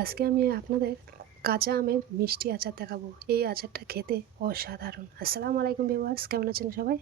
আজকে আমি আপনাদের কাঁচা আমের মিষ্টি আচার দেখাবো। এই আচারটা খেতে অসাধারণ। আসসালামু আলাইকুম ভিউয়ার্স, কেমন আছেন সবাই?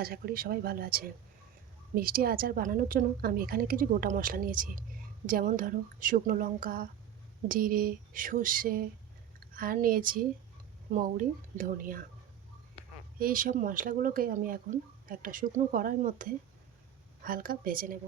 আশা করি সবাই ভালো আছেন। মিষ্টি আচার বানানোর জন্য আমি এখানে কিছু গোটা মশলা নিয়েছি, যেমন ধরো শুকনো লঙ্কা, জিরে, সর্ষে, আর নিয়েছি মৌরি, ধনিয়া। এই সব মশলাগুলোকে আমি এখন একটা শুকনো কড়াইয়ের মধ্যে হালকা ভেজে নেব।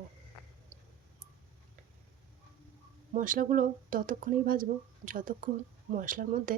মশলাগুলো ততক্ষণই ভাজবো যতক্ষণ মশলার মধ্যে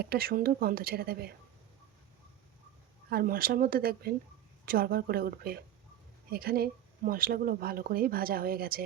একটা সুন্দর গন্ধ ছেড়ে দেবে, আর মশলার মধ্যে দেখবেন চড়বড় করে উঠবে। এখানে মশলাগুলো ভালো করেই ভাজা হয়ে গেছে,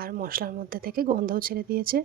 আর মশলার মধ্যে থেকে গন্ধও ছেড়ে দিয়েছে।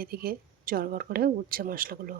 এদিকে চড়বড় করে উঠছে মশলাগুলো।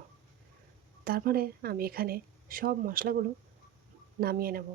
তারপরে আমি এখানে সব মশলাগুলো নামিয়ে নেব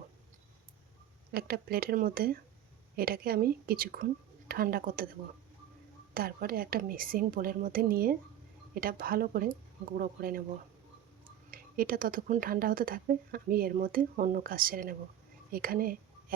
একটা প্লেটের মধ্যে। এটাকে আমি কিছুক্ষণ ঠান্ডা করতে দেব। তারপরে একটা মিক্সিং বোলের মধ্যে নিয়ে এটা ভালো করে গুঁড়ো করে নেব। এটা ততক্ষণ ঠান্ডা হতে থাকবে, আমি এর মধ্যে অন্য কাজ সেরে নেব। এখানে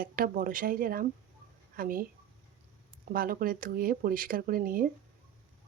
একটা বড় সাইজের আম আমি ভালো করে ধুয়ে পরিষ্কার করে নিয়ে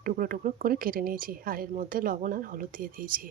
টুকরো টুকরো করে কেটে নিয়েছি, আর এর মধ্যে লবণ আর হলুদ দিয়ে দিয়েছি।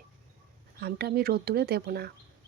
আমটা আমি রোদ্দুরে দেবো না,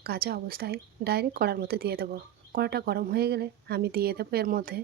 কাঁচা অবস্থায় ডাইরেক্ট কড়ার মধ্যে দিয়ে দেবো। কড়াটা গরম হয়ে গেলে আমি দিয়ে দেবো এর মধ্যে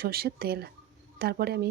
সর্ষের তেল। তারপরে আমি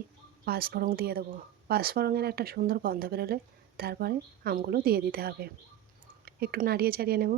পাঁচফোড়ন দিয়ে দেবো। পাঁচফোড়নের একটা সুন্দর গন্ধ বেরোলে তারপরে আমগুলো দিয়ে দিতে হবে। একটু নাড়িয়ে চাড়িয়ে নেব।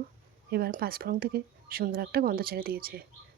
এবার পাঁচফোড়ন থেকে সুন্দর একটা গন্ধ ছেড়ে দিয়েছে,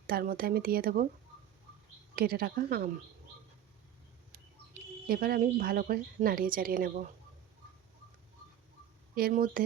তার মধ্যে আমি দিয়ে দেবো কেটে রাখা আম। এবার আমি ভালো করে নাড়িয়ে চাড়িয়ে নেব। এর মধ্যে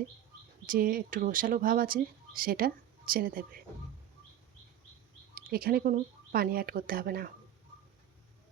যে একটু রসালো ভাব আছে সেটা ছেড়ে দেবে। এখানে কোনো পানি অ্যাড করতে হবে না।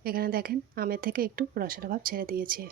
এখানে দেখেন আমের থেকে একটু রসালো ভাব ছেড়ে দিয়েছে,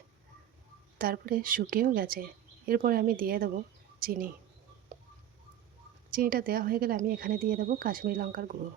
তারপরে শুকিয়েও গেছে। এরপরে আমি দিয়ে দেবো চিনি। চিনিটা দেওয়া হয়ে গেলে আমি এখানে দিয়ে দেবো কাশ্মীরি লঙ্কার গুঁড়ো।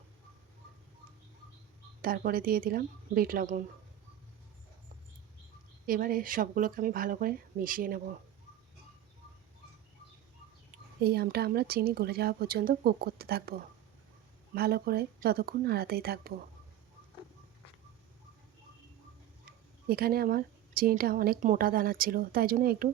তারপরে দিয়ে দিলাম বিট লবণ। এবারে সবগুলোকে আমি ভালো করে মিশিয়ে নেব। এই আমটা আমরা চিনি গলে যাওয়া পর্যন্ত কুক করতে থাকবো, ভালো করে যতক্ষণ নাড়াতেই থাকবো। এখানে আমার চিনিটা অনেক মোটা দানার ছিল, তাই জন্য একটু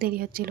দেরি হচ্ছিল।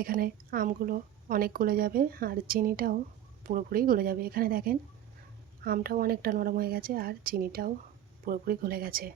এখানে আমগুলো অনেক গলে যাবে আর চিনিটাও পুরোপুরি গলে যাবে। এখানে দেখেন আমটাও অনেকটা নরম হয়ে গেছে আর চিনিটাও পুরোপুরি গলে গেছে।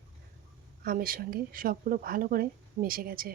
আমের সঙ্গে সবগুলো ভালো করে মিশে গেছে।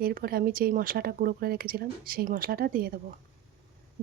এরপরে আমি যেই মশলাটা গুঁড়ো করে রেখেছিলাম সেই মশলাটা দিয়ে দেবো।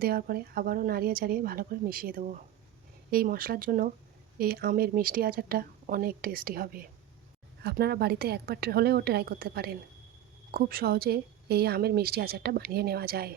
দেওয়ার পরে আবারও নাড়িয়ে চাড়িয়ে ভালো করে মিশিয়ে দেবো। এই মশলার জন্য এই আমের মিষ্টি আচারটা অনেক টেস্টি হবে। আপনারা বাড়িতে একবার হলেও ট্রাই করতে পারেন। খুব সহজে এই আমের মিষ্টি আচারটা বানিয়ে নেওয়া যায়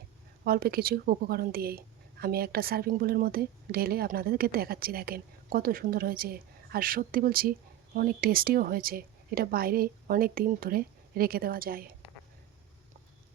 অল্প কিছু উপকরণ দিয়েই। আমি একটা সার্ভিং বোলের মধ্যে ঢেলে আপনাদেরকে দেখাচ্ছি, দেখেন কত সুন্দর হয়েছে। আর সত্যি বলছি অনেক টেস্টিও হয়েছে। এটা বাইরে অনেক দিন ধরে রেখে দেওয়া যায়।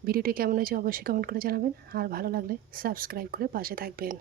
ভিডিওটি কেমন হয়েছে অবশ্যই কমেন্ট করে জানাবেন, আর ভালো লাগলে সাবস্ক্রাইব করে পাশে থাকবেন।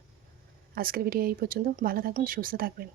আজকের ভিডিও এই পর্যন্ত। ভালো থাকবেন, সুস্থ থাকবেন।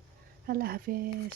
আল্লাহ হাফেজ।